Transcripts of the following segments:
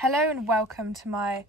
Hello and welcome to my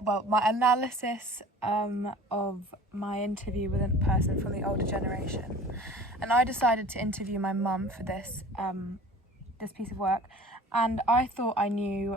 analysis of my interview with a person from the older generation. And I decided to interview my mum for this piece of work, and I thought I knew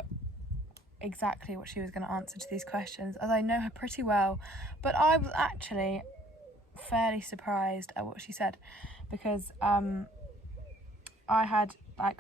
exactly what she was going to answer to these questions, as I know her pretty well, but I was actually fairly surprised at what she said, because I had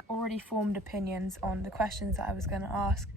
already formed opinions on the questions that I was going to ask,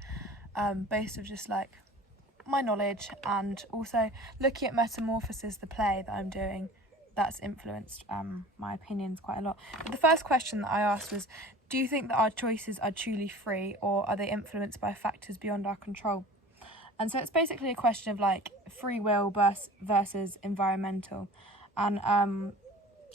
based on just my knowledge, and also looking at Metamorphosis, the play that I'm doing. That's influenced my opinions quite a lot. But the first question that I asked was, do you think that our choices are truly free, or are they influenced by factors beyond our control? And so it's basically a question of free will versus environmental. And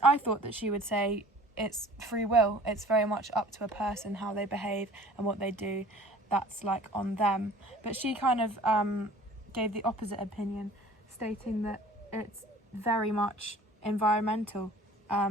I thought that she would say it's free will. It's very much up to a person how they behave and what they do. That's on them. But she kind of gave the opposite opinion, stating that it's very much environmental,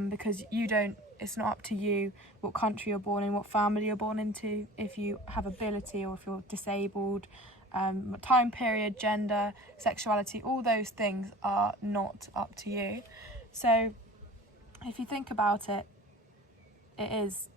because it's not up to you what country you're born in, what family you're born into, if you have ability or if you're disabled, time period, gender, sexuality, all those things are not up to you. So if you think about it, it is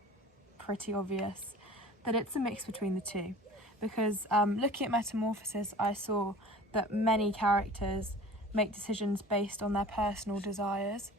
pretty obvious that it's a mix between the two, because looking at Metamorphosis, I saw that many characters make decisions based on their personal desires,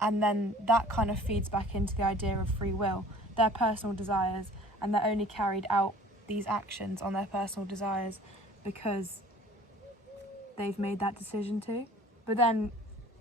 and then that kind of feeds back into the idea of free will, their personal desires, and they're only carried out these actions on their personal desires because they've made that decision to. But then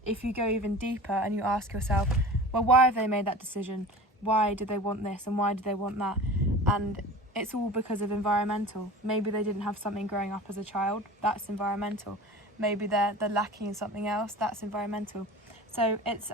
if you go even deeper and you ask yourself, well, why have they made that decision? Why do they want this and why do they want that? And it's all because of environmental. Maybe they didn't have something growing up as a child, that's environmental. Maybe they're lacking in something else, that's environmental. So it's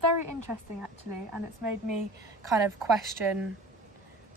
very interesting actually, and it's made me kind of question,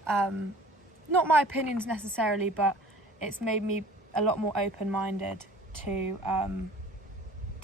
not my opinions necessarily, but it's made me a lot more open-minded to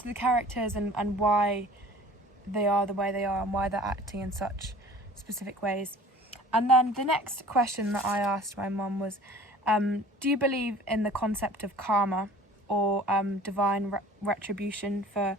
the characters and why they are the way they are and why they're acting in such specific ways. And then the next question that I asked my mum was, do you believe in the concept of karma or divine retribution for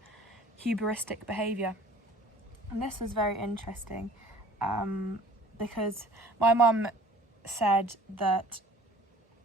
hubristic behaviour? And this was very interesting, because my mum said that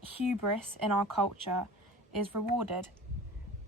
hubris in our culture is rewarded.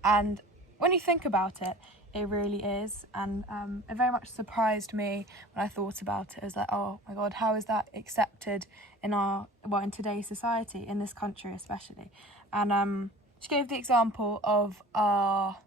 And when you think about it, it really is, and it very much surprised me when I thought about it. It was like, oh my god, how is that accepted in in today's society, in this country especially? And she gave the example of our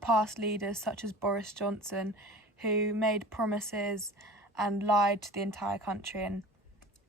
past leaders such as Boris Johnson, who made promises and lied to the entire country and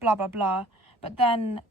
blah blah blah, but then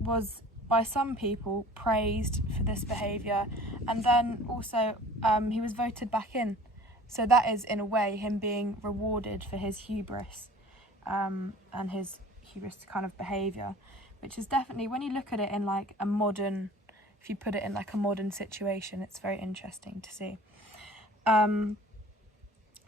was by some people praised for this behaviour, and then also he was voted back in. So that is, in a way, him being rewarded for his hubris, and his hubris kind of behaviour, which is definitely, when you look at it in if you put it in a modern situation, it's very interesting to see. And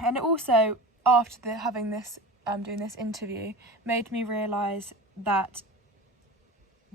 it also, after having this, doing this interview, made me realise that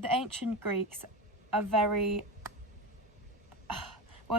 the ancient Greeks are very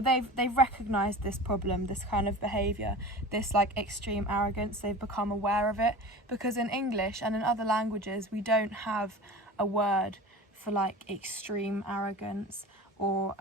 they've recognised this problem, this kind of behaviour, this extreme arrogance. They've become aware of it, because in English and in other languages we don't have a word for extreme arrogance or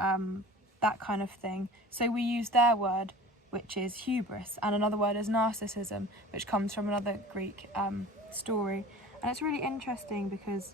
that kind of thing. So we use their word, which is hubris, and another word is narcissism, which comes from another Greek story. And it's really interesting because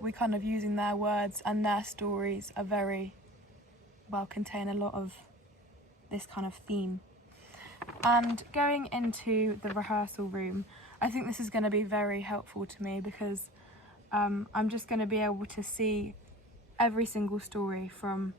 we're kind of using their words, and their stories are contain a lot of this kind of theme. And going into the rehearsal room, I think this is going to be very helpful to me, because I'm just going to be able to see every single story from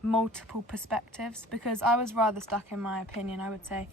multiple perspectives, because I was rather stuck in my opinion, I would say,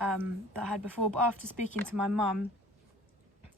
that I had before. But after speaking to my mum,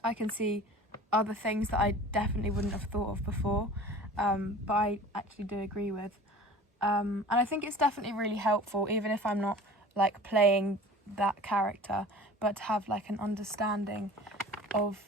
I can see other things that I definitely wouldn't have thought of before, but I actually do agree with. And I think it's definitely really helpful, even if I'm not playing that character, but to have an understanding of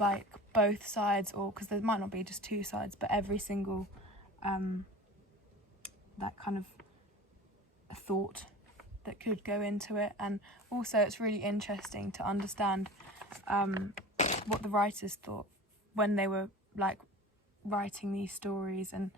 like both sides, or because there might not be just two sides, but every single that kind of thought that could go into it. And also it's really interesting to understand what the writers thought when they were like writing these stories. And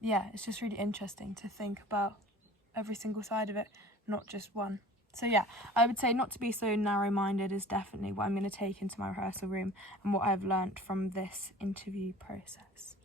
yeah, it's just really interesting to think about every single side of it, not just one. So yeah, I would say not to be so narrow-minded is definitely what I'm going to take into my rehearsal room and what I've learnt from this interview process.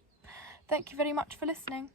Thank you very much for listening.